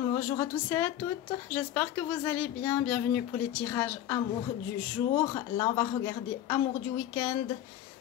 Bonjour à tous et à toutes, j'espère que vous allez bien. Bienvenue pour les tirages amour du jour. Là, on va regarder amour du week-end.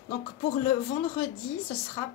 Donc, pour le vendredi, ce sera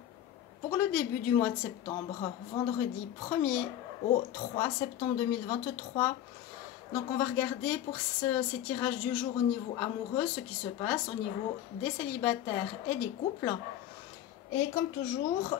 pour le début du mois de septembre. Vendredi 1er au 3 septembre 2023. Donc, on va regarder pour ces tirages du jour au niveau amoureux, ce qui se passe au niveau des célibataires et des couples. Et comme toujours,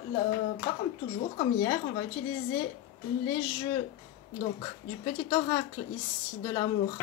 pas comme toujours, comme hier, on va utiliser les jeux donc du petit oracle ici de l'amour,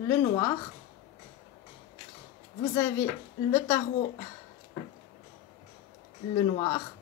le noir. Vous avez le tarot, le noir,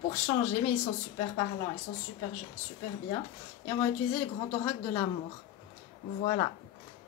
pour changer, mais ils sont super parlants, ils sont super bien. Et on va utiliser le grand oracle de l'amour. Voilà.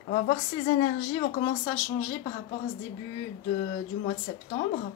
On va voir si les énergies vont commencer à changer par rapport à ce début du mois de septembre.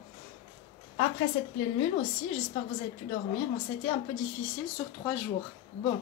Après cette pleine lune aussi, j'espère que vous avez pu dormir. Bon, ça a été un peu difficile sur 3 jours. Bon,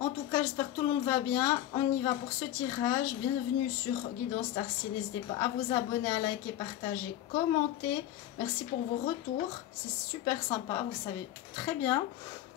en tout cas, j'espère que tout le monde va bien. On y va pour ce tirage. Bienvenue sur Guidance Tarsier. N'hésitez pas à vous abonner, à liker, partager, commenter. Merci pour vos retours. C'est super sympa, vous savez très bien.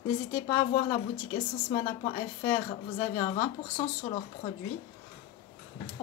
N'hésitez pas à voir la boutique essencemana.fr. Vous avez un 20% sur leurs produits.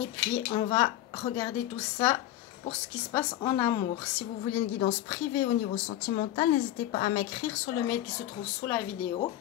Et puis, on va regarder tout ça pour ce qui se passe en amour. Si vous voulez une guidance privée au niveau sentimental, n'hésitez pas à m'écrire sur le mail qui se trouve sous la vidéo.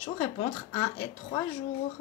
Je vous répondre 1 et 3 jours.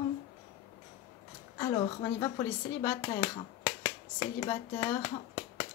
Alors, on y va pour les célibataires. Célibataire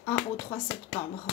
1 au 3 septembre.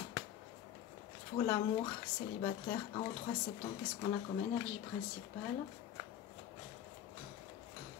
Pour l'amour, célibataire 1 au 3 septembre. Qu'est-ce qu'on a comme énergie principale?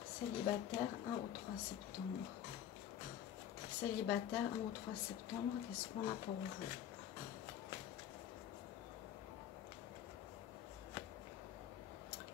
Célibataire 1 au 3 septembre. Célibataire 1 au 3 septembre, qu'est-ce qu'on a pour vous?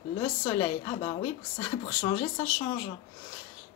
Le soleil. Ah ben oui, pour changer, ça change.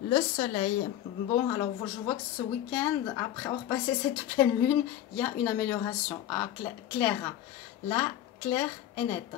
Le soleil. Bon, alors je vois que ce week-end, après avoir passé cette pleine lune, il y a une amélioration. Ah, claire. Là, claire et nette.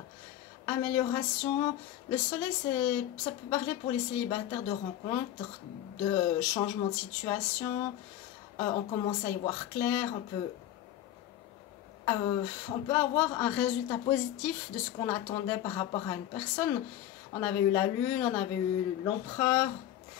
Amélioration. Le soleil, ça peut parler pour les célibataires de rencontres, de changement de situation. On commence à y voir clair. On peut avoir un résultat positif de ce qu'on attendait par rapport à une personne. On avait eu la lune, on avait eu l'empereur.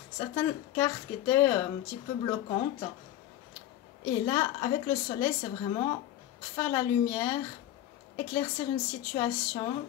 Certaines cartes qui étaient un petit peu bloquantes. Et là, avec le soleil, c'est vraiment faire la lumière, éclaircir une situation,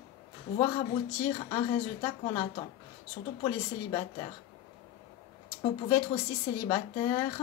voir aboutir un résultat qu'on attend, surtout pour les célibataires. Vous pouvez être aussi célibataire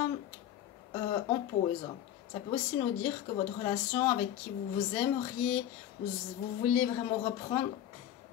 en pause. Ça peut aussi nous dire que votre relation avec qui vous aimeriez, vous voulez vraiment reprendre,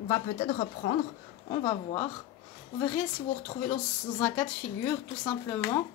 va peut-être reprendre. On va voir. Vous verrez si vous vous retrouvez dans un cas de figure, tout simplement.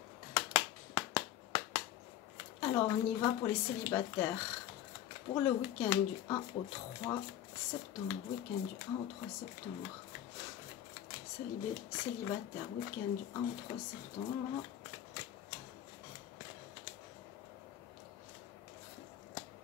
Alors, on y va pour les célibataires. Pour le week-end du 1 au 3 septembre. Week-end du 1 au 3 septembre. Célibataire, week-end du 1 au 3 septembre.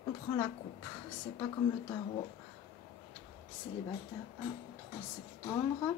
On prend la coupe. C'est pas comme le tarot. Célibataire 1 au 3 septembre.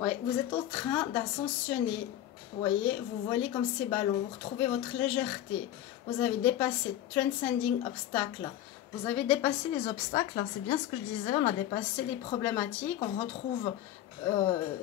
Ouais, vous êtes en train d'ascensionner. Vous voyez, vous volez comme ces ballons. Vous retrouvez votre légèreté. Vous avez dépassé transcending obstacles. Vous avez dépassé les obstacles. C'est bien ce que je disais. On a dépassé les problématiques. On retrouve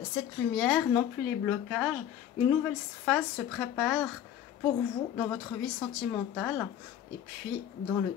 cette lumière, non plus les blocages. Une nouvelle phase se prépare pour vous dans votre vie sentimentale. Et puis, dans le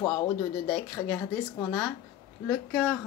wow de deck, regardez ce qu'on a. Le cœur.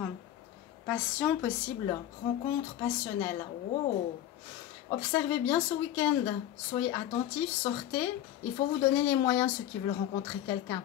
Passion possible, rencontre passionnelle. Wow. Observez bien ce week-end. Soyez attentifs, sortez. Il faut vous donner les moyens, ceux qui veulent rencontrer quelqu'un.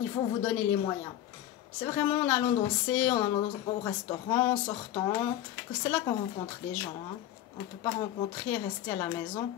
Il faut vous donner les moyens. C'est vraiment en allant danser, en allant au restaurant, en sortant, que c'est là qu'on rencontre les gens. Hein. On ne peut pas rencontrer et rester à la maison,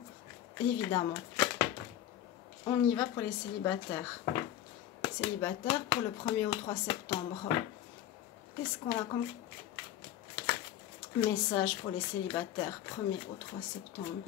évidemment. On y va pour les célibataires. Célibataires pour le 1er au 3 septembre. Qu'est-ce qu'on a comme message pour les célibataires 1er au 3 septembre?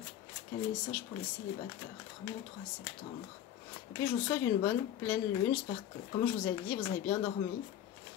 Quel message pour les célibataires 1er au 3 septembre? Et puis je vous souhaite une bonne pleine lune. J'espère que, comme je vous ai dit, vous avez bien dormi.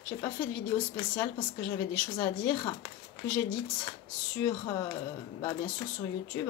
J'ai pas fait de vidéo spéciale parce que j'avais des choses à dire que j'ai dites sur, bien sûr sur YouTube.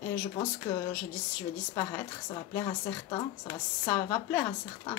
Et je pense que je vais disparaître. Ça va plaire à certains. Ça va plaire à certains.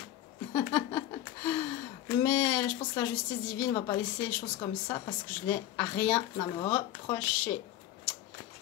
Mais je pense que la justice divine ne va pas laisser les choses comme ça parce que je n'ai rien à me reprocher.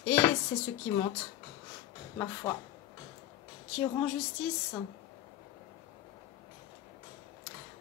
Et c'est ce qui monte, ma foi, qui rend justice.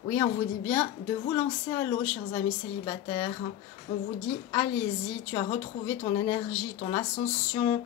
Oui, on vous dit bien de vous lancer à l'eau, chers amis célibataires. On vous dit, allez-y, tu as retrouvé ton énergie, ton ascension.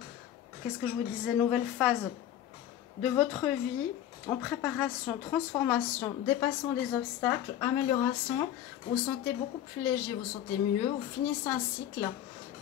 Qu'est-ce que je vous disais? Nouvelle phase de votre vie, en préparation, transformation, dépassement des obstacles, amélioration. Vous vous sentez beaucoup plus léger, vous vous sentez mieux, vous finissez un cycle.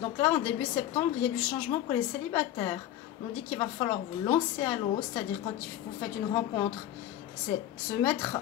Donc là, en début septembre, il y a du changement pour les célibataires. On dit qu'il va falloir vous lancer à l'eau, c'est-à-dire quand vous faites une rencontre, c'est se mettre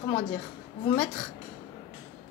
comment dire, vous mettre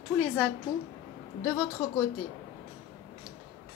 tous les atouts de votre côté.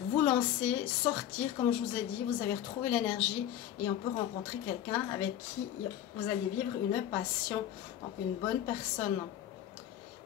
Vous lancer, sortir, comme je vous ai dit, vous avez retrouvé l'énergie et on peut rencontrer quelqu'un avec qui vous allez vivre une passion, donc une bonne personne.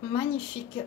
Magnifique,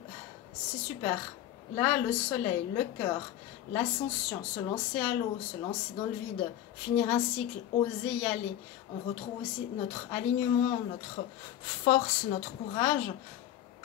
c'est super. Là, le soleil, le cœur, l'ascension, se lancer à l'eau, se lancer dans le vide, finir un cycle, oser y aller. On retrouve aussi notre alignement, notre force, notre courage.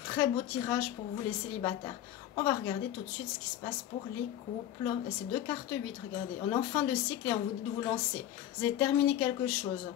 Très beau tirage pour vous les célibataires. On va regarder tout de suite ce qui se passe pour les couples. Et c'est 2 cartes 8, regardez. On est en fin de cycle et on vous dit de vous lancer. Vous avez terminé quelque chose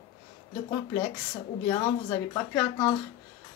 de complexe ou bien vous n'avez pas pu atteindre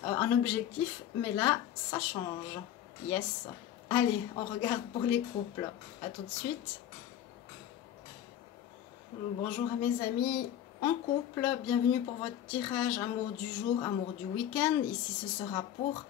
un objectif. Mais là, ça change. Yes. Allez, on regarde pour les couples. À tout de suite. Bonjour à mes amis en couple. Bienvenue pour votre tirage amour du jour, amour du week-end. Ici, ce sera pour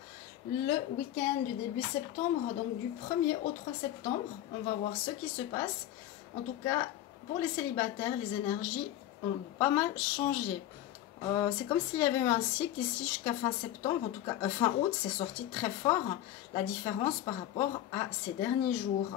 le week-end du début septembre, donc du 1er au 3 septembre. On va voir ce qui se passe. En tout cas, pour les célibataires, les énergies ont pas mal changé. C'est comme s'il y avait eu un cycle ici jusqu'à fin septembre, en tout cas fin août, c'est sorti très fort, la différence par rapport à ces derniers jours.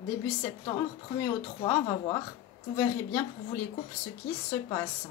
Début septembre, 1er au 3, on va voir. Vous verrez bien pour vous les couples ce qui se passe.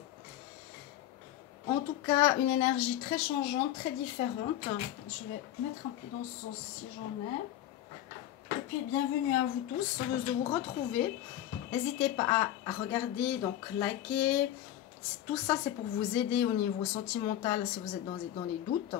En tout cas, une énergie très changeante, très différente. Je vais mettre un peu dans ce sens si j'en ai. Et puis, bienvenue à vous tous, heureuse de vous retrouver. N'hésitez pas à regarder, donc liker. Tout ça, c'est pour vous aider au niveau sentimental si vous êtes dans les doutes.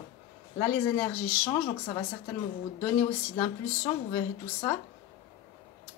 Là, les énergies changent, donc ça va certainement vous donner aussi de l'impulsion. Vous verrez tout ça.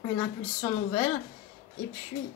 Une impulsion nouvelle. Et puis,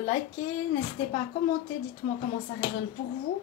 likez, n'hésitez pas à commenter. Dites-moi comment ça résonne pour vous.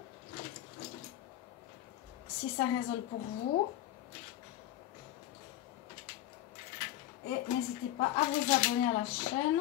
Si ça résonne pour vous. Et n'hésitez pas à vous abonner à la chaîne.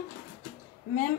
Même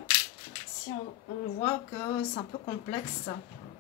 si on voit que c'est un peu complexe.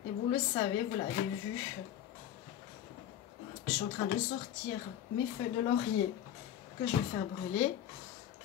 Et vous le savez, vous l'avez vu. Je suis en train de sortir mes feuilles de laurier que je vais faire brûler.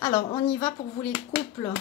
Alors, on y va pour vous les couples.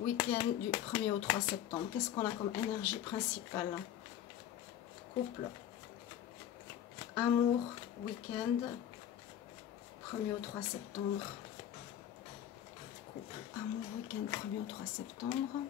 Week-end du 1er au 3 septembre. Qu'est-ce qu'on a comme énergie principale? Couple. Amour, week-end. 1er au 3 septembre. Couple. Amour, week-end, 1er au 3 septembre.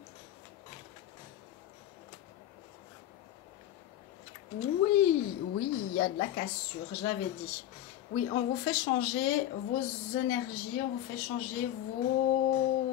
Oui, oui, il y a de la cassure, je l'avais dit. Oui, on vous fait changer vos énergies, on vous fait changer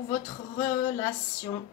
votre relation.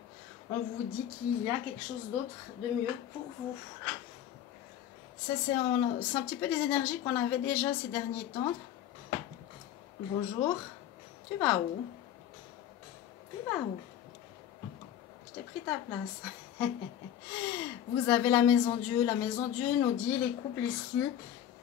On vous dit qu'il y a quelque chose d'autre de mieux pour vous. Ça, c'est un petit peu des énergies qu'on avait déjà ces derniers temps. Bonjour. Tu vas où? Tu vas où? Je t'ai pris ta place. Vous avez la maison Dieu. La maison Dieu nous dit, les couples ici,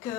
que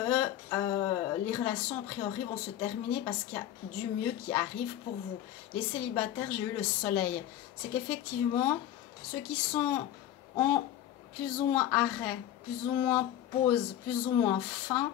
les relations a priori vont se terminer parce qu'il y a du mieux qui arrive pour vous. Les célibataires, j'ai eu le soleil. C'est qu'effectivement, ceux qui sont en plus ou moins arrêt, plus ou moins pause, plus ou moins fin,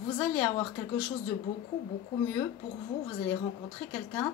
vous allez avoir quelque chose de beaucoup mieux pour vous. Vous allez rencontrer quelqu'un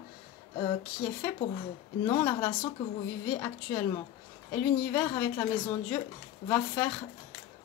qui est fait pour vous, non la relation que vous vivez actuellement. Et l'univers avec la maison Dieu va faire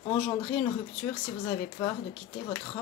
engendrer une rupture si vous avez peur de quitter votre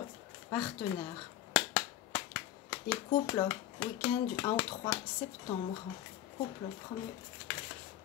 partenaire. Les couples, week-end du 1 au 3 septembre. Couple, premier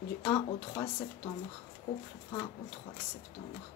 du 1 au 3 septembre. Couple, 1 au 3 septembre.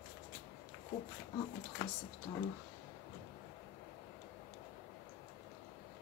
Couple, 1 au 3 septembre.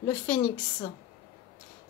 Le phénix.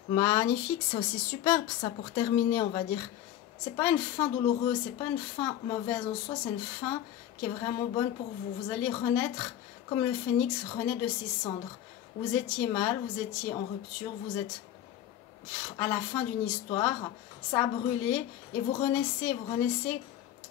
Magnifique, c'est aussi superbe ça pour terminer, on va dire. C'est pas une fin douloureuse, c'est pas une fin mauvaise en soi, c'est une fin qui est vraiment bonne pour vous. Vous allez renaître comme le phénix renaît de ses cendres. Vous étiez mal, vous étiez en rupture, vous êtes à la fin d'une histoire, ça a brûlé et vous renaissez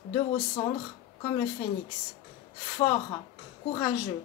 de vos cendres comme le phénix. Fort, courageux.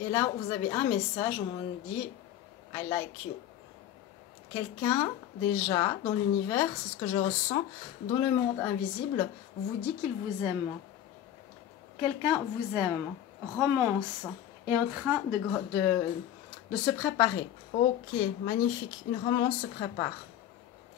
Et là, vous avez un message, on dit « I like you ». Quelqu'un, déjà, dans l'univers, c'est ce que je ressens, dans le monde invisible, vous dit qu'il vous aime. Quelqu'un vous aime, romance, est en train de se préparer. Ok, magnifique, une romance se prépare.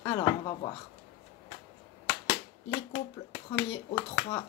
Alors, on va voir. Les couples 1er au 3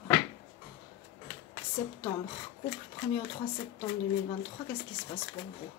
septembre. Couple 1er au 3 septembre 2023, qu'est-ce qui se passe pour vous?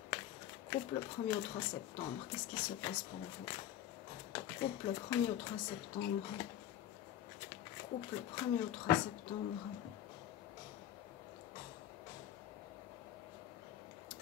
Couple 1er au 3 septembre, qu'est-ce qui se passe pour vous? Couple 1er au 3 septembre. Couple 1er au 3 septembre.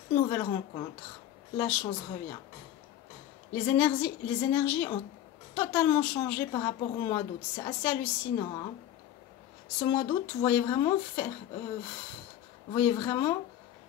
Nouvelle rencontre. La chance revient. Les énergies ont totalement changé par rapport au mois d'août. C'est assez hallucinant. Hein. Ce mois d'août, vous voyez vraiment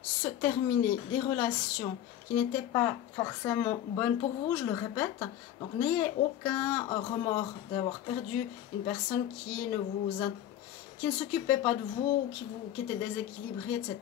se terminer des relations qui n'étaient pas forcément bonnes pour vous, je le répète. Donc n'ayez aucun remords d'avoir perdu une personne qui ne s'occupait pas de vous, qui était déséquilibrée, etc.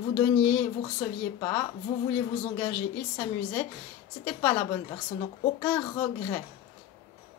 Vous donniez, vous receviez pas, vous vouliez vous engager, il s'amusait, c'était pas la bonne personne, donc aucun regret.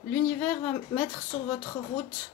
L'univers va mettre sur votre route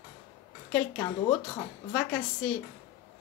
quelqu'un d'autre, va casser,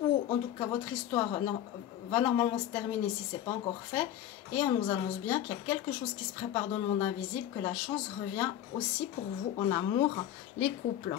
ou en tout cas votre histoire va normalement se terminer si ce n'est pas encore fait, et on nous annonce bien qu'il y a quelque chose qui se prépare dans le monde invisible, que la chance revient aussi pour vous en amour, les couples.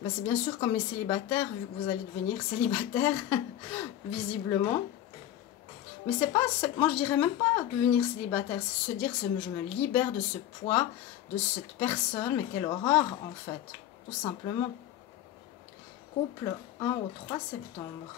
Ben, c'est bien sûr comme les célibataires, vu que vous allez devenir célibataire, visiblement. Mais c'est pas, moi je dirais même pas devenir célibataire, c'est se dire je me libère de ce poids, de cette personne, mais quelle horreur en fait, tout simplement. Couple 1 au 3 septembre.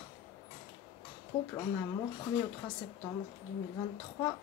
Couple en amour, 1er au 3 septembre 2023.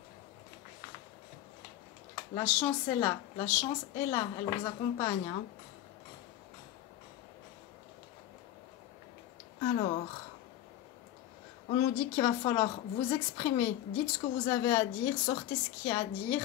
La chance est là, la chance est là, elle vous accompagne. Hein. Alors... On nous dit qu'il va falloir vous exprimer, dites ce que vous avez à dire, sortez ce qu'il y a à dire.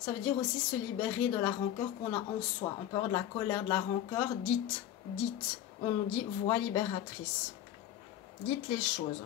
Ça veut dire aussi se libérer de la rancœur qu'on a en soi. On peut avoir de la colère, de la rancœur, dites. On nous dit voix libératrice. Dites les choses.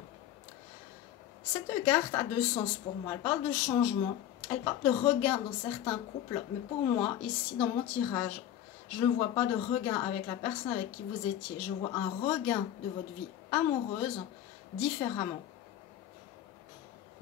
Cette carte a deux sens pour moi. Elle parle de changement, elle parle de regain dans certains couples. Mais pour moi, ici dans mon tirage, je ne vois pas de regain avec la personne avec qui vous étiez. Je vois un regain de votre vie amoureuse, différemment,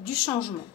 du changement.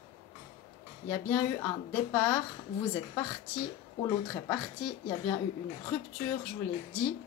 Il y a bien eu un départ, vous êtes parti ou l'autre est parti, il y a bien eu une rupture, je vous l'ai dit,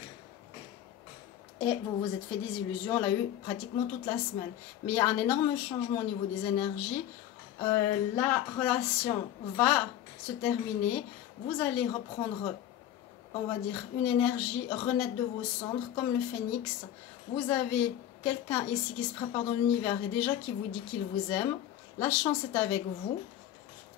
et vous vous êtes fait des illusions, on l'a eu pratiquement toute la semaine. Mais il y a un énorme changement au niveau des énergies, la relation va se terminer, vous allez reprendre, on va dire, une énergie, renaître de vos cendres, comme le phénix. Vous avez quelqu'un ici qui se prépare dans l'univers et déjà qui vous dit qu'il vous aime. La chance est avec vous.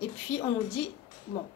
Et puis on nous dit, bon,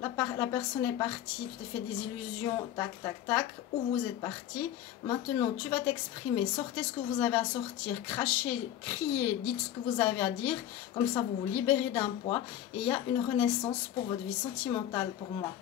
la personne est partie, tu t'es fait des illusions, tac, tac, tac, ou vous êtes parti. Maintenant, tu vas t'exprimer, sortez ce que vous avez à sortir, crachez, criez, dites ce que vous avez à dire. Comme ça, vous vous libérez d'un poids. Et il y a une renaissance pour votre vie sentimentale, pour moi.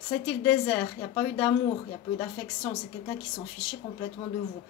Ça a été le désert, il n'y a pas eu d'amour, il n'y a pas eu d'affection, c'est quelqu'un qui s'en fichait complètement de vous.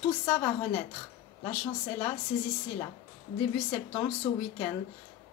Tout ça va renaître. La chance est là, saisissez-la. Début septembre, ce week-end,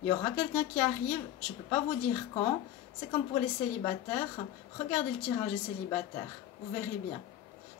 il y aura quelqu'un qui arrive, je ne peux pas vous dire quand, c'est comme pour les célibataires. Regardez le tirage des célibataires, vous verrez bien.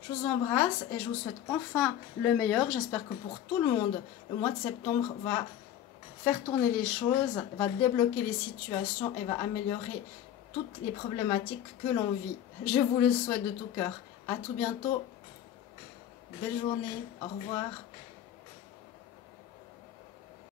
Je vous embrasse et je vous souhaite enfin le meilleur. J'espère que pour tout le monde, le mois de septembre va faire tourner les choses, va débloquer les situations et va améliorer toutes les problématiques que l'on vit. Je vous le souhaite de tout cœur. À tout bientôt. Belle journée. Au revoir.